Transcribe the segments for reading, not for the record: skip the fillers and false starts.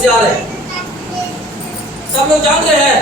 समझ आ रहे हैं? सब लोग जान रहे हैं?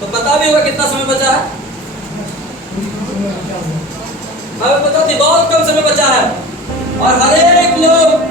तो पता भी होगा कितना समय बचा है? हमें पता थी बहुत कम समय बचा है। और हर एक लोग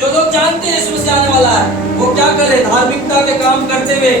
जो लोग जानते हैं यीशु मसीह आने वाला है, वो क्या करे? धार्मिकता के काम करते हुए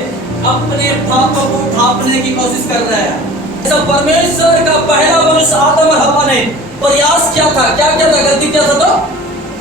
अपने पापों को ढांपने की कोशिश कर रहे हैं। ऐसा परमेश्वर का पहला मनुष्य आदम और हवा ने प्रयास किया था। क्या किया था? गलती किया था। तो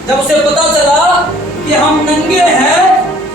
जब उसे पता चला कि हम नंगे हैं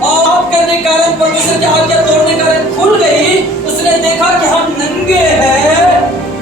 और पाप करने के कारण परमेश्वर की आज्ञा तोड़ने के कारण खुल गई, उसने देखा कि हम नंगे हैं,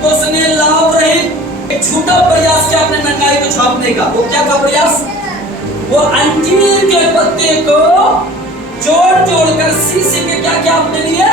तो उसने लाभ रहित एक झूठा प्रयास किया अपने नंगाई को छापने का। वो क्या था प्रयास? वो अंजीर के पत्ते को जोड़ जोड़ कर शीशे के क्या क्या अपने लिए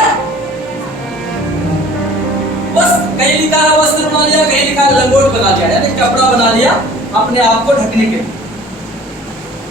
बस कहीं लिखा है वस्त्र बना लिया, कहीं लिखा है लंगोट बना लिया, यानी कपड़ा बना लिया अपने आप को ढकने के।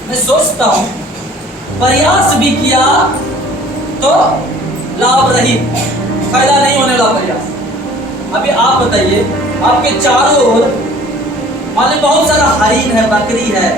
मैं सोचता हूं प्रयास भी किया तो लाभ रहित, फायदा नहीं होने वाला प्रयास। अभी आप बताइए, आपके चारों ओर मान लीजिए बहुत सारा हरिन है, बकरी है,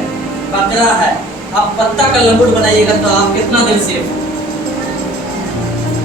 बकरा है, आप पत्ता का लंगोट बनाइएगा तो आप कितना देर सेफ है?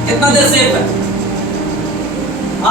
कितना देर सेफ है?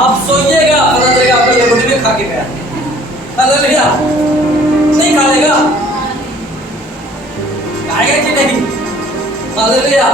आप सोइएगा पता चलेगा आपका लंगोट में खा के गया। हालेलुया! नहीं खा लेगा? खाएगा कि नहीं? हालेलुया!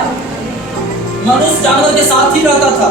मनुष्य जानवर के साथ ही रहता था,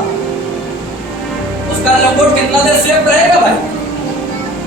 उसका लंगोट कितना देर सेफ रहेगा भाई?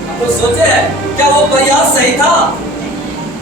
आप लोग सोचे हैं क्या वो प्रयास सही था?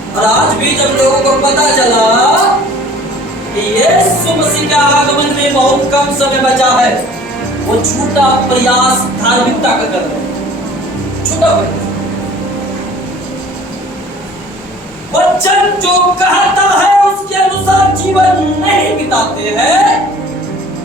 और आज भी जब लोगों को पता चला कि यीशु मसीह के आगमन में बहुत कम समय बचा है, वो झूठा प्रयास धार्मिकता का कर रहे हैं। झूठा प्रयास। वचन जो कहता है उसके अनुसार जीवन नहीं बिताते हैं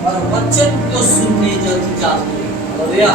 और वचन को सुनने जरूर जाते हैं। हालेलुया!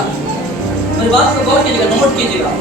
मेरी बात को गौर कीजिएगा, नोट कीजिएगा।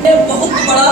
ये बहुत बड़ा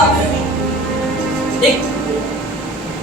एक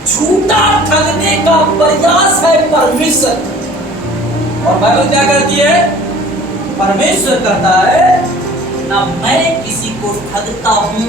झूठा ठगने का प्रयास है परमेश्वर। और बाइबल क्या कहती है? परमेश्वर कहता है ना मैं किसी को ठगता हूं,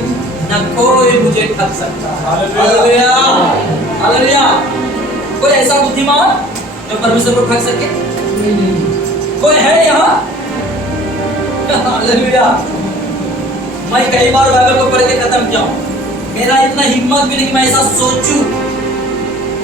ना कोई मुझे ठग सकता। हालेलुया! हालेलुया! कोई ऐसा बुद्धिमान जो परमेश्वर को ठग सके? कोई है यहाँ? हालेलुया! मैं कई बार बाइबल को पढ़ के खत्म किया हूं। मेरा इतना हिम्मत भी नहीं कि मैं ऐसा सोचूं,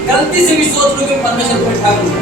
गलती से भी सोच लूं कि परमेश्वर को ठग लूंगा।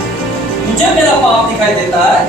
मुझे मेरा पाप दिखाई देता है।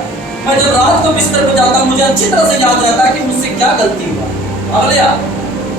मैं जब रात को बिस्तर पर जाता हूं, मुझे अच्छी तरह से याद रहता है कि मुझसे क्या गलती हुआ। हालेलुया!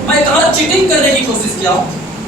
मैं कहाँ चीटिंग करने की कोशिश किया हूं,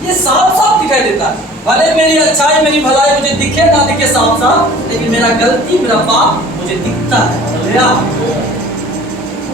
ये साफ साफ दिखाई देता है। भले मेरी अच्छाई मेरी भलाई मुझे दिखे ना दिखे साफ साफ, लेकिन मेरा गलती मेरा पाप मुझे दिखता है। हालेलुया!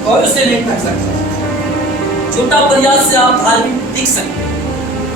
कोई उसे नहीं ठग सकता। झूठा प्रयास से आप धार्मिक दिख सकते हैं।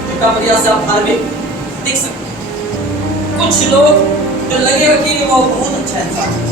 झूठा प्रयास से आप धार्मिक दिख सकते हैं। कुछ लोग जो लगेगा कि वो बहुत अच्छा इंसान है,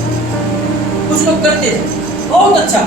कुछ लोग करते हैं बहुत अच्छा,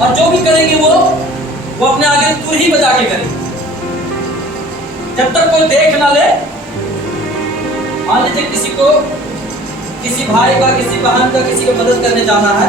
और जो भी करेंगे वो अपने आगे तुर ही बजा के करेंगे जब तक कोई देख ना ले। मान लीजिए किसी को, किसी भाई का, किसी बहन का, किसी को मदद करने जाना है,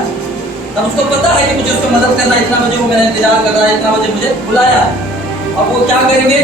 तब उसको पता है कि मुझे उसको मदद करना है, इतना बजे वो मेरा इंतजार कर रहा है, इतना बजे मुझे बुलाया है। अब वो क्या करेंगे?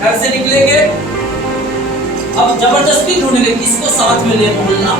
घर से निकलेंगे, अब जबरदस्ती ढूंढेंगे किसको साथ में ले बोलना,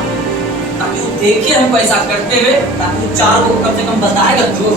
ताकि वो देखे हमको ऐसा करते हुए, ताकि वो चार को कम से कम बताएगा तो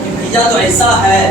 कि भैया तो ऐसा है,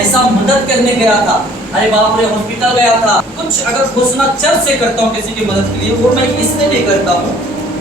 ऐसा मदद करने गया था, अरे बाप रे हॉस्पिटल गया था। कुछ अगर घोषणा चर्च से करता हूँ किसी की मदद के लिए, वो मैं इसलिए नहीं करता हूँ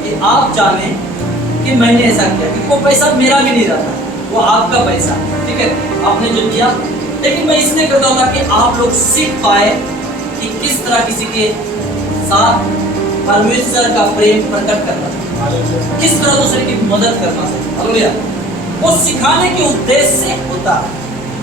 कि आप जाने कि मैंने ऐसा किया, क्योंकि वो पैसा मेरा भी नहीं रहता, वो आपका पैसा, ठीक है, आपने जो किया। लेकिन मैं इसलिए करता हूँ ताकि आप लोग सीख पाए कि किस तरह किसी के साथ परमेश्वर का प्रेम प्रकट करना चाहिए, किस तरह दूसरे की मदद करना चाहिए। हालेलुया! वो सिखाने के उद्देश्य से होता है,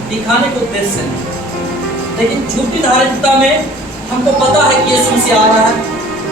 दिखाने के उद्देश्य से नहीं। लेकिन झूठी धार्मिकता में हमको पता है कि यीशु मसीह आ रहा है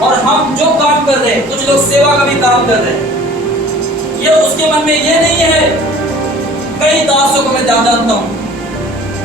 और हम जो काम कर रहे हैं, कुछ लोग सेवा का भी काम कर रहे हैं, ये उसके मन में ये नहीं है। कई दासों को मैं जानता हूँ,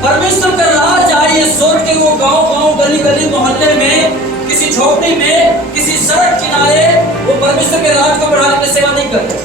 परमेश्वर का राज आए ये सोच के वो गांव-गांव, गली-गली, मोहल्ले में, किसी झोपड़ी में, किसी सड़क किनारे वो परमेश्वर के राज को बढ़ाने की सेवा नहीं कर रहे,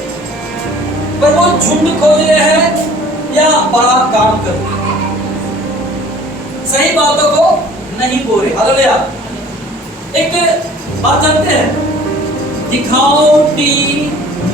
पर वो झुंड खोज रहे हैं या बड़ा काम कर रहे हैं, सही बातों को नहीं बोल रहे। हालेलुया! एक बात जानते हैं, दिखावटी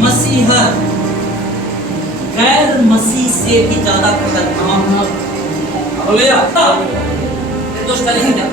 मसीहत गैर मसीह से भी ज्यादा खतरनाक है। हालेलुया। दोस्त क्या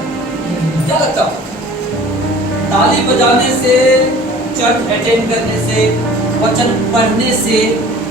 क्या लगता है? ताली बजाने से, चर्च अटेंड करने से, वचन पढ़ने से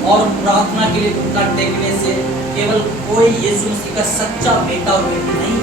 और प्रार्थना के लिए घुटना टेकने से केवल कोई यीशु मसीह का सच्चा बेटा और बेटी नहीं।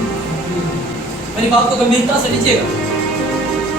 मेरी बात को गंभीरता से लीजिएगा।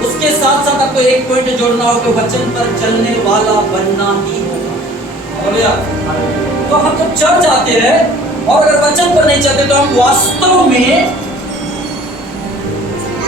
उसके साथ साथ आपको एक पॉइंट जोड़ना होगा कि वचन पर चलने वाला बनना ही होगा। हालेलुया। तो हम जब चर्च आते हैं और अगर वचन पर नहीं चलते तो हम वास्तव में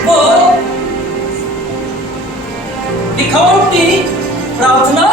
वो दिखावटी प्रार्थना,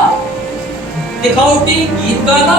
दिखावटी गीत गाना,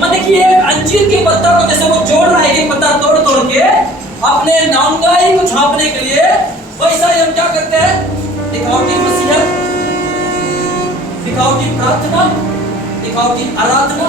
माने कि एक अंजीर के पत्ता को जैसे वो जोड़ रहा है, एक पत्ता तोड़ तोड़ के अपने नांगाई को छापने के लिए, वैसा ही हम क्या करते हैं? दिखावटी मसीहत, दिखावटी प्रार्थना, दिखावटी आराधना।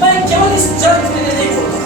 मैं केवल इस चर्च के लिए नहीं बोल रहा,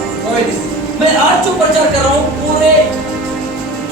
मैं आज जो प्रचार कर रहा हूं पूरे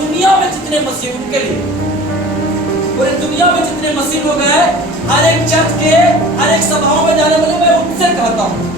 दुनिया में जितने मसीह, उनके लिए, पूरे दुनिया में जितने मसीह लोग हैं, हर एक चर्च के हर एक सभाओं में जाने वाले, मैं उनसे कहता हूं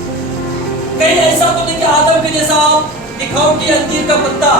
कहीं ऐसा तो नहीं कि आदम के जैसा आप दिखावटी अंजीर का पत्ता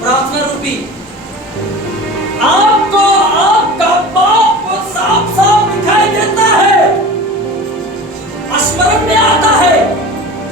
प्रार्थना रूपी आपको आपका पाप को साफ साफ दिखाई देता है, स्मरण में आता है।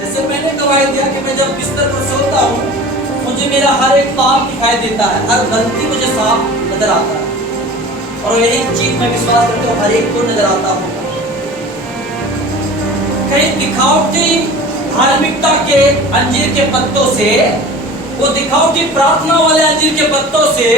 जैसे मैंने गवाही दिया कि मैं जब बिस्तर पर सोता हूँ मुझे मेरा हर एक पाप दिखाई देता है, हर गलती मुझे साफ नजर आता है और यही चीज मैं विश्वास करता हूँ हर एक को नजर आता होगा। कई दिखावटी धार्मिकता के अंजीर के पत्तों से, वो दिखावटी प्रार्थना वाले अंजीर के पत्तों से,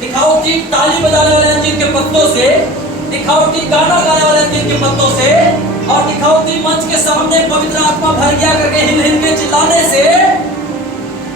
दिखावटी ताली बजाने वाले अंजीर के पत्तों से, दिखावटी गाना गाने वाले अंजीर के पत्तों से और दिखावटी मंच के सामने पवित्र आत्मा भर गया करके हिल हिल के चिल्लाने से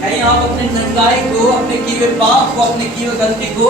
कहीं आप अपने नंगाई को, अपने किए हुए पाप को, अपने किए हुए गलती को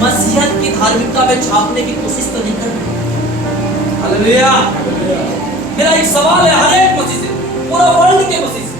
मसीहत की धार्मिकता में छापने की कोशिश तो नहीं कर रहे। हालेलुया। मेरा एक सवाल है हर एक मसीह से, पूरा वर्ल्ड के मसीह से,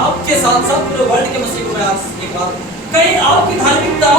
आपके साथ साथ पूरे वर्ल्ड के मसीह को मैं आज एक बात, कहीं आपकी धार्मिकता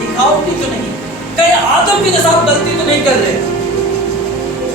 दिखावटी तो नहीं, कहीं आदम की जैसा आप गलती तो नहीं कर रहे?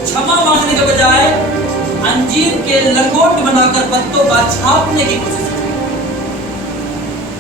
क्षमा मांगने के बजाय अंजीर के लंगोट बनाकर पत्तों का छापने की कोशिश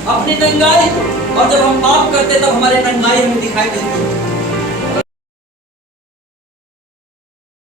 अपनी नंगाई को, और जब हम पाप करते तब हमारे नंगाई हमें दिखाई देती है।